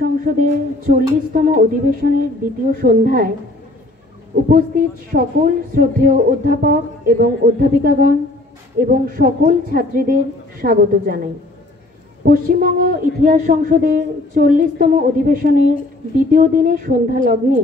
সংসদের 40তম অধিবেশনের দ্বিতীয় সন্ধ্যায় উপস্থিত সকল শ্রদ্ধেয় অধ্যাপক এবং অধ্যাপিকাগণ এবং সকল ছাত্রীদের স্বাগত জানাই। পশ্চিমবঙ্গ ইতিহাস সংসদের 40তম অধিবেশনের দ্বিতীয় দিনের সন্ধ্যা লগ্নে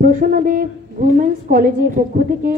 প্রসন্নদেব উইমেন্স কলেজের পক্ষ থেকে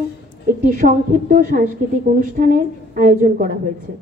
একটি সংক্ষিপ্ত সাংস্কৃতিক অনুষ্ঠানের আয়োজন করা হয়েছে।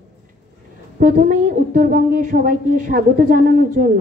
প্রথমেই উত্তরবঙ্গে সবাইকে স্বাগত জানানোর জন্য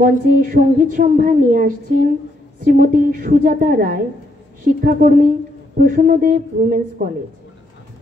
মঞ্চে সঙ্গীত সম্ভার নিয়ে আসছেন শ্রীমতী সুজাতা রায়, শিক্ষাকর্মী, প্রসন্নদেব উইমেন্স কলেজ।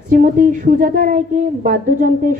শ্রীমতী সুজাতা রায়কে বাদ্যযন্ত্রে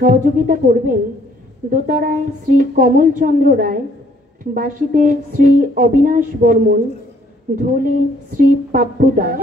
সহযোগিতা করবেন দোতারায় শ্রী কমলচন্দ্র রায়, বাঁশিতে শ্রী অবিনাশ বর্মন, ঢোলে Shri Pappu Das.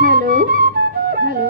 Hello hello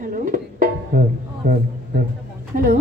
hello hello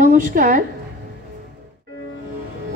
নমস্কার।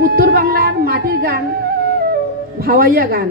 উত্তর বাংলার মাটির গান, ভাওয়াইয়া গান।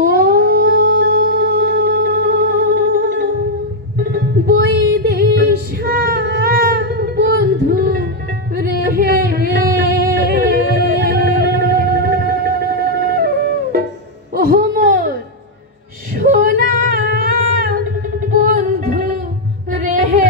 ও বৈদেশা বন্ধু রেহে, ও মোর সোনা বন্ধু রেহে,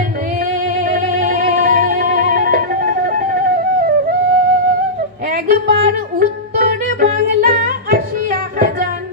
একবার উত্তর বাংলা আসিয়া যান,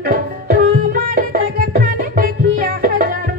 আমার জায়গাখানে দেখিয়া যান,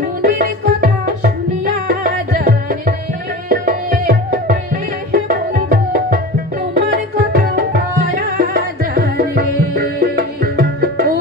মনের কথা শুনিয়া যান রে বন্ধু, তোমার কথা পায়া যান রে। ও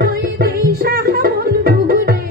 বৈদেশা বন্ধু রে,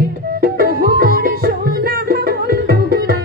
ও মোর সোনা বন্ধু রে,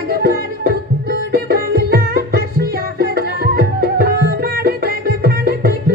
একবার উত্তর বাংলা আসিয়া যান, আমার জায়গাখানে দেখিয়া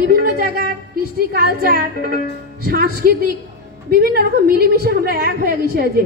বিভিন্ন জায়গার কৃষ্টি কালচার সাংস্কৃতিক বিভিন্ন রকম মিলেমিশে আমরা এক হয়ে গেছি আজ,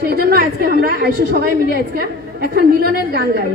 সেই জন্য আজকে আমরা আইসো সবাই মিলে আজকে এখন মিলনের গান গাই।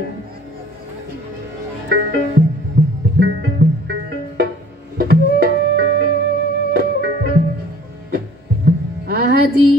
আজি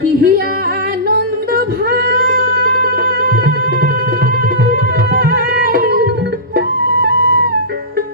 কিহিয়া আনন্দ ভাই,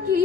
কি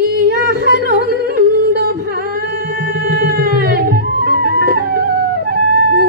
আনন্দ ভাই,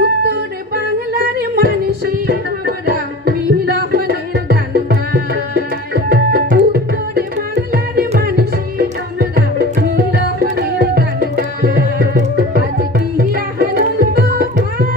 উত্তর বাংলার মানুষই আমরা মিলনের গান গাই, উত্তর বাংলার মানুষই আমরা মিলনের গান গাই। আজ কিহিয়া আনন্দ ভাই,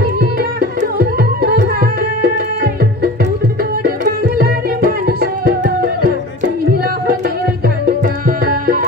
কিহিয়া আনন্দ ভাই, উত্তর বাংলার মানুষই আমরা মিলনের গান গাই,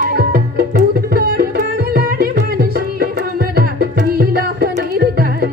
উত্তর বাংলার মানুষই আমরা মিলনের গান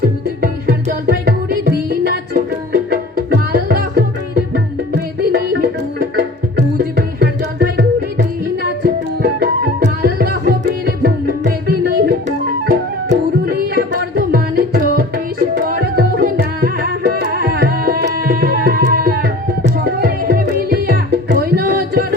কুচবিহার জলপাইগুড়ি দিনাজপুর মালদহ বীরভূম মেদিনীপুর, কুচবিহার জলপাইগুড়ি দিনাজপুর মালদহ বীরভূম মেদিনীপুর, পুরুলিয়া বর্ধমান 24 পরগনা, সকলে মিলিয়া হই নজর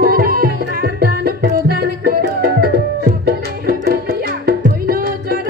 মনের আদান প্রদান করো, সকলে মিলিয়া হই নজর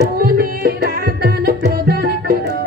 মনের আদান প্রদান করো,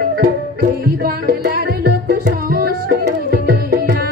এই বাংলার লোক সংস্কৃতি নিয়া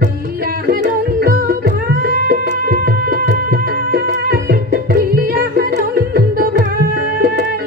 কি আনন্দ ভাই, কি আনন্দ ভাই,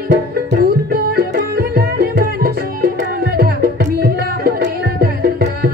উত্তর বাংলার মানুষই আমরা মিলনের গান গাই,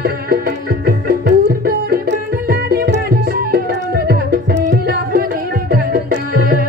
উত্তর বাংলার মানুষই আমরা মিলনের গান গাই।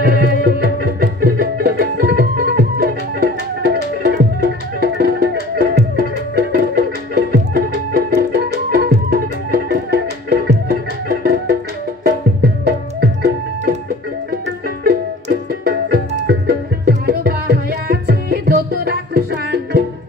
কারো বাহায় আছে দোতরা কুষাণ,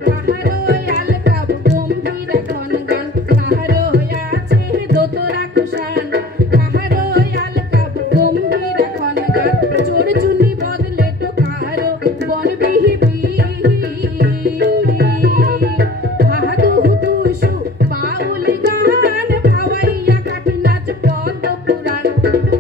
কাহারো আলকাপ গম্ভীর এখন গান, কাহারো আছে দোতরা কুষাণ, কাহারো আলকাপ গম্ভীর এখন গান, চোর চুনি বদলে তো কাহারো বন বিহিবি, হাহাদু হুটুসু বাউল গান, ভাওয়াইয়া কাঠি নাচ পদ্ম পুরাণ,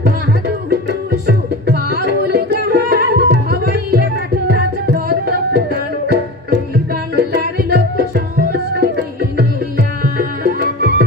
হাহাদু হুটুসু বাউল গান, ভাওয়াইয়া কাঠি নাচ পদ্ম পুরাণ, এই বাংলার লোক সংস্কৃতি নিয়া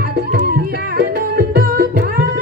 আজ কি আনন্দ ভাই,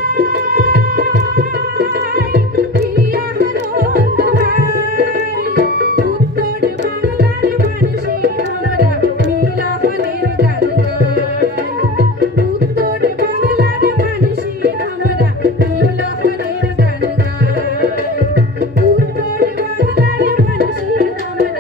কি আনন্দ ভাই, উত্তর বাংলার মানুষই আমরা মিলনের গান গাই, উত্তর বাংলার মানুষই আমরা মিলনের গান গাই, উত্তর বাংলার মানুষই আমরা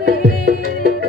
মিলনের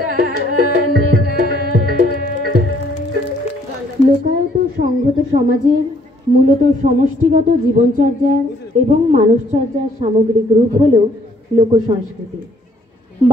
গান গাই। লোকায়ত সংহত সমাজের মূলত সমষ্টিগত জীবনচর্যার এবং মানসচর্যার সামগ্রিক রূপ হল লোকসংস্কৃতি।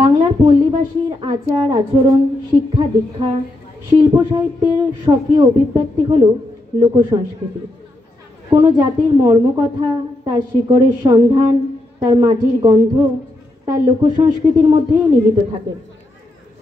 বাংলার পল্লীবাসীর আচার আচরণ, শিক্ষা দীক্ষা, শিল্প সাহিত্যের স্বকীয় অভিব্যক্তি হল লোকসংস্কৃতি। কোনো জাতির মর্মকথা, তার শিকড়ের সন্ধান, তার মাটির গন্ধ তার লোকসংস্কৃতির মধ্যেই নিহিত থাকে।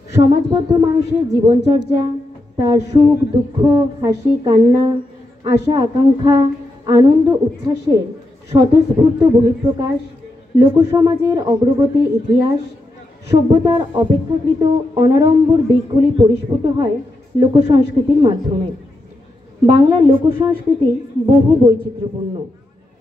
সমাজবদ্ধ মানুষের জীবনচর্যা, তার সুখ দুঃখ, হাসি কান্না, আশা আকাঙ্ক্ষা, আনন্দ উচ্ছ্বাসের স্বতঃস্ফূর্ত বহিঃপ্রকাশ, লোকসমাজের অগ্রগতির ইতিহাস, সভ্যতার অপেক্ষাকৃত অনাড়ম্বর দিকগুলি পরিস্ফুট হয় লোকসংস্কৃতির মাধ্যমে। বাংলার লোকসংস্কৃতি বহু বৈচিত্র্যপূর্ণ।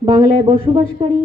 বাংলায় বসবাসকারী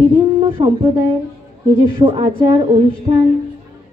বিভিন্ন সম্প্রদায়ের নিজস্ব আচার অনুষ্ঠান,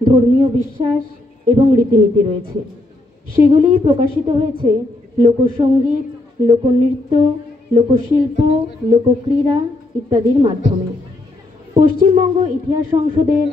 ধর্মীয় বিশ্বাস এবং রীতিনীতি রয়েছে। সেগুলি প্রকাশিত হয়েছে লোকসঙ্গীত, লোকনৃত্য, লোকশিল্প, লোকক্রীড়া ইত্যাদির মাধ্যমে। পশ্চিমবঙ্গ ইতিহাস সংসদের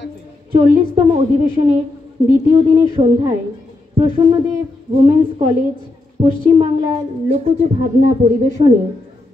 40তম অধিবেশনের দ্বিতীয় দিনের সন্ধ্যায় প্রসন্নদেব উমেন্স কলেজ পশ্চিমবাংলার লোকজ ভাবনা পরিবেশনে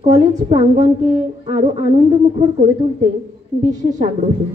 কলেজ প্রাঙ্গণকে আরও আনন্দমুখর করে তুলতে বিশেষ আগ্রহী।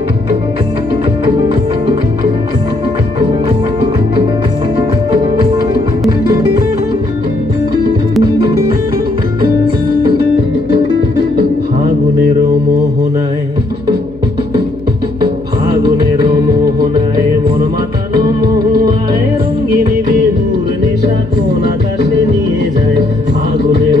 ফাগুনের মোহনায় মন মাতানো মহুয়ায় রঙ্গিনী বিহুর নেশা কোন আকাশে নিয়ে যায়। ফাগুনের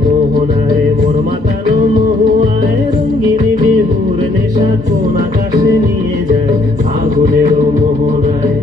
মোহনায় মন মাতানো মহুয়ায় রঙ্গিনী বিহুর নেশা কোন আকাশে নিয়ে যায়। ফাগুনের মোহনায়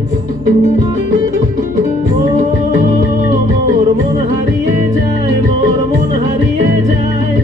মোর মন হারিয়ে যায়, মোর মন হারিয়ে যায়,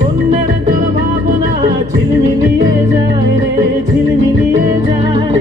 কন্যার তোর ভাবনা ঝিলমিলিয়ে যায় রে, ঝিলমিলিয়ে যায়।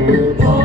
ও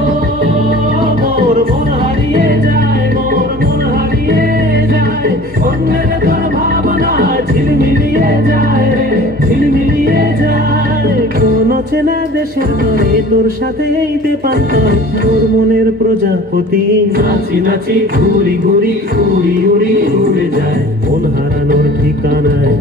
মোর মন হারিয়ে যায়, মোর মন হারিয়ে যায়, কন্যার তোর ভাবনা ঝিলমিলিয়ে যায় রে, ঝিলমিলিয়ে যায়। কোন চেনা দেশের তরে তোর সাথে এইতে পান্তর, তোর মনের প্রজাপতি নাচি নাচি ঘুরি ঘুরি উড়ি উড়ি উড়ে যায় মন হারানোর ঠিকানায়।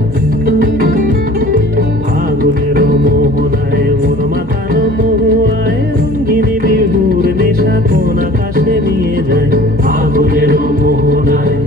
ফাগুনের মোহনায় মোর মাতানো মহুয়ায় রঙ্গিনী বিহুর নেশা কোন আকাশে নিয়ে যায়। ফাগুনের মোহনায়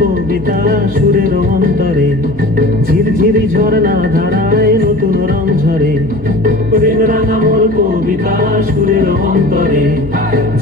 কবিতা সুরের অন্তরে ঝিরঝিরি ঝরনা ধারায় নতুন রং ঝরে। প্রেম রাঙা মোর কবিতা সুরের অন্তরে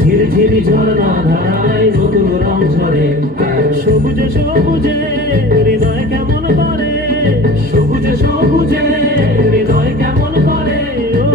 ঝিরঝিরি ঝরনা ধারায় নতুন রং ঝরে। সবুজে সবুজে হৃদয় কেমন করে, সবুজে সবুজে হৃদয় কেমন করে। ও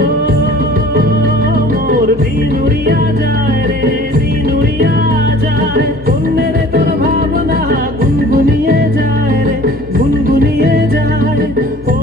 মোর দিন উড়িয়া যায় রে, দিন উড়িয়া যায়, কন্যের তোর ভাবনা গুনগুনিয়ে যায় রে, গুনগুনিয়ে যায়। ও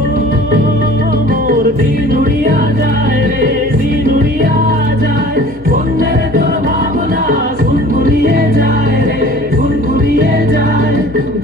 মোর দিন উড়িয়া যায় রে, দিন উড়িয়া যায়, কন্যের তোর ভাবনা গুনগুনিয়ে যায় রে, গুনগুনিয়ে যায়।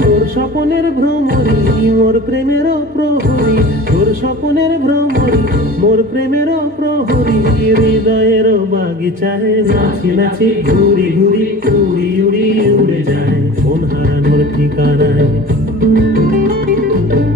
তোর স্বপনের ভ্রমরি মোর প্রেমের প্রহরী, তোর স্বপনের ভ্রমরি মোর প্রেমের প্রহরী। হৃদয়ের বাগিচায় নাচি নাচি ঘুরি ঘুরি উড়ি উড়ি উড়ে যায় মন হারানোর ঠিকানায়।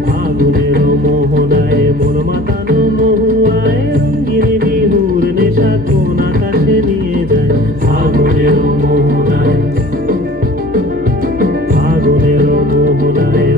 ফাগুনের মোহনায় মন মাতানো মহুয়ায় রঙ্গিনী বিহুর নেশা কোন আকাশে নিয়ে যায়। ফাগুনের মোহনায়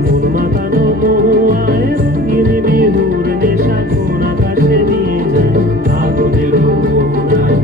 মন মাতানো মহুয়ায় রঙ্গিনী বিহুর নেশা কোন আকাশে নিয়ে যায়। ফাগুনের মোহনায়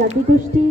জাতিগোষ্ঠী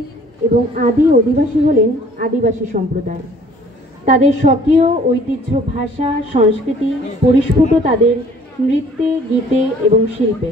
এবং আদি অধিবাসী হলেন আদিবাসী সম্প্রদায়। তাদের স্বকীয় ঐতিহ্য, ভাষা, সংস্কৃতি পরিস্ফুট তাদের নৃত্যে, গীতে এবং শিল্পে।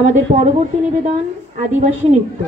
আমাদের পরবর্তী নিবেদন আদিবাসী নৃত্য।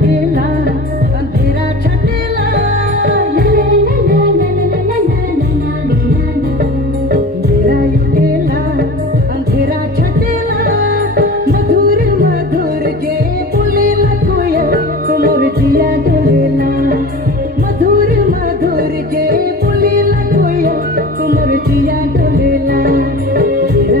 Get out,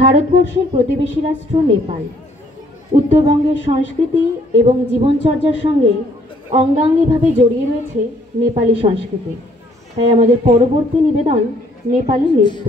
ভারতবর্ষের প্রতিবেশী রাষ্ট্র নেপাল উত্তরবঙ্গের সংস্কৃতি এবং জীবনচর্যার সঙ্গে অঙ্গাঙ্গিভাবে জড়িয়ে রয়েছে নেপালি সংস্কৃতি। তাই আমাদের পরবর্তী নিবেদন নেপালি নৃত্য।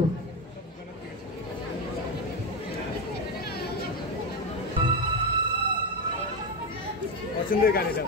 পছন্দের গান এটা।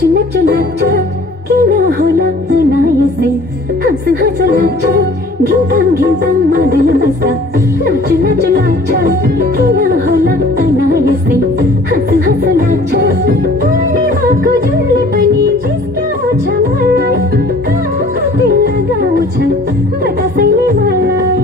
नच नच नाच के ना होला अनायसे हंस हंस नाच घिंतांग मादिल बसा नच नच नाच के ना होला अनायसे हंस हंस नाच पूर्णिमा को जुले बनी जिसका ओछा मलाई काम को दिल लगा ओछा बता सही मलाई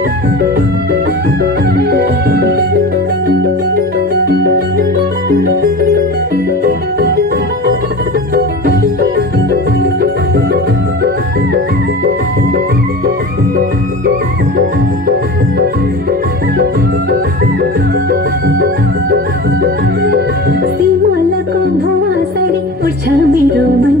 सीमाला को भुवा साडी उड्छ मेरो मन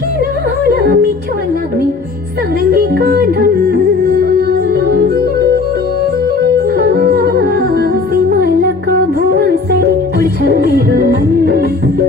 किन होला मिठो लाग्ने सारङ्गीको धुन सीमालाको भुवा साडी उड्छ मेरो मन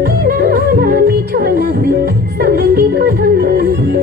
किन होला मिठो लाग्ने सारङ्गीको धुन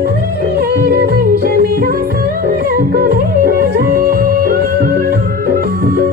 उर्लिएर बन्छ मेरो साराको भेर झै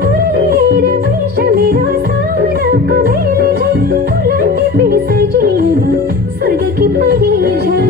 उर्लिएर बन्छ मेरो साराको भेर झै उलटी पिसजिएमा स्वर्गकी परी झै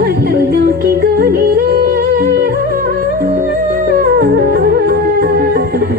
मत गाउँकी गोरी रे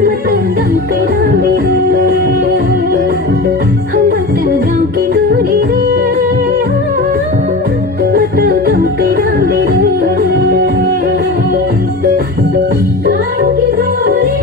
मत गाउँकै रानी रे मत गाउँकी गोरी रे मत गाउँकै रानी रे गाउँकी गोरी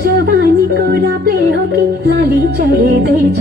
जवानीको रापले हो कि लाली चढ्दैछ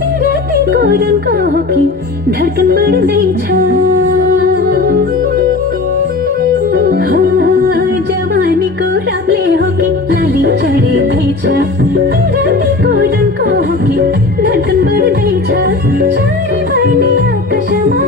विरतीको रनको हो कि धड्कन बढ्दैछ जवानीको रापले हो कि लाली चढ्दैछ विरतीको रनको हो कि धड्कन बढ्दैछ चारै बर्ने आकाशमा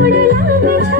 उड लाग्छ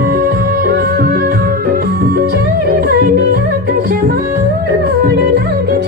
चारै बर्ने आकाशमा उड लाग्छ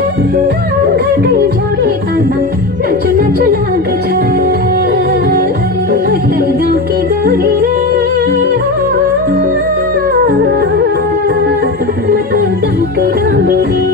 घरकै झौरे तालमा नाचु नाचु लाग्छ मत गाउँकी गोरी रे मत गाउँकै रानी रे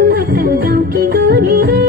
मत गाउँकी गोरी रे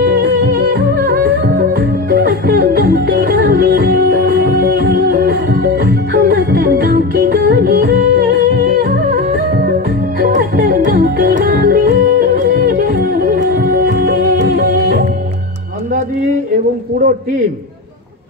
मत गाउँकै रानी रे मत गाउँकी गोरी रे मत गाउँकै रानी रे নন্দাদি এবং পুরো টিম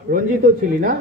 রঞ্জিত ছিলি না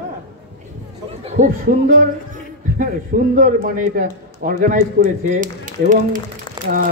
খুব সুন্দর সুন্দর মানে এটা অর্গানাইজ করেছে এবং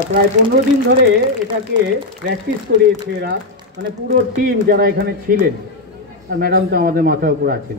প্রায় 15 দিন ধরে এটাকে প্র্যাকটিস করিয়েছে এরা মানে পুরো টিম যারা এখানে ছিলেন আর ম্যাডাম তো আমাদের মাথার উপর আছেন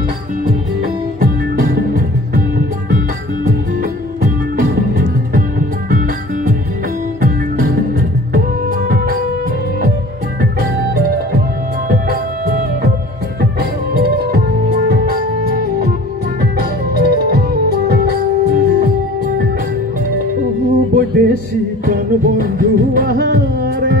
বৈদেশি প্রাণ বন্ধু আহারে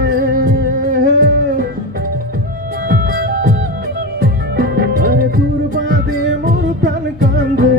আরে তোর বাদে মোর প্রাণ কান্দে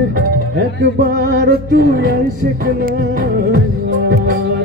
একবার তুই আইসে কেনা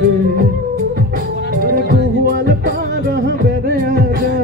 রে আরে গোয়াল পারা বেড়ে আজা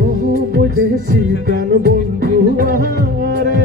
ও বৈদেশি প্রাণ বন্ধু আহারে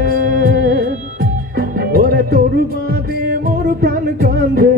ওরে তোর বাদে মোর প্রাণ কান্দে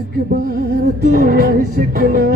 একবার তুই আইসে কেনা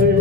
রে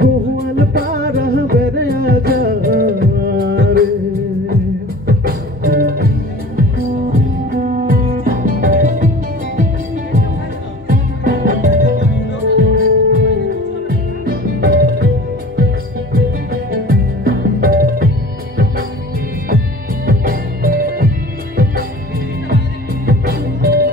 গোয়াল পারা বেড়ে আজা রে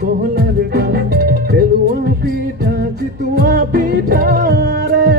কলার গাছ তেলুয়া পিঠা চিতুয়া পিঠা রে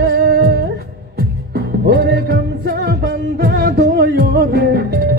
ওরে গামছা বান্ধা দয়রে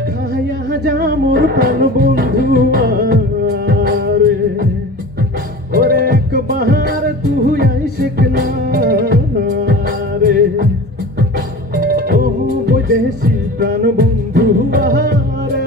খায়া যা মোর প্রাণ বন্ধু রে ওরে একবার তুই আইসিক না রে ও বৈদেশি প্রাণ বন্ধু রে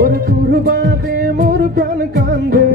ওরে তোর বাদে মোর প্রাণ কান্দে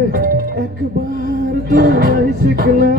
একবার তুই আইসিক না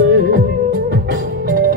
রে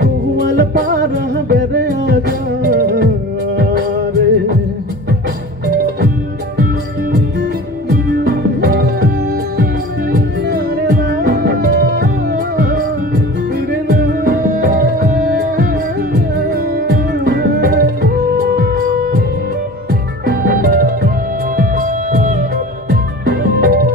কোয়াল পারা বেড়ে আজা রে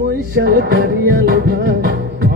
মৈশাল কারিয়াল ভাই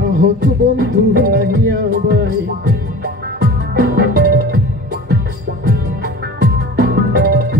আহত বন্ধু নাহিয়া ভাই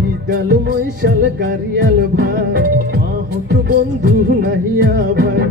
ঈদাল মৈশাল কারিয়াল ভাই আহত বন্ধু নাহিয়া ভাই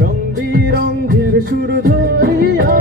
রং বিরঙ্গের সুর ধরিয়া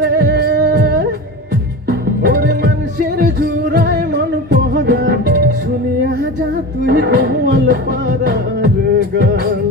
রে ওরে মানুষের জুড়ায় মন পহরা শুনিয়া যা তুই গোয়াল পাড়ার গান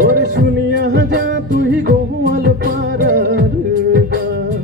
ওরে শুনিয়া যা তুই গোয়াল পাড়ার গান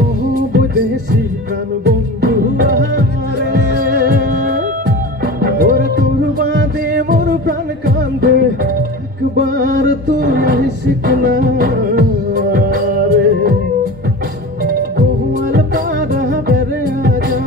ও বৈদেশি প্রাণ বন্ধু রে ওরে তোর বাদে মোর প্রাণ কান্দে একবার তুই আইসিক না রে গোয়াল পাড়া বেড়ে আজা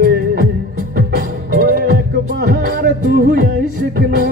রে ওরে একবার তুই আইসিক না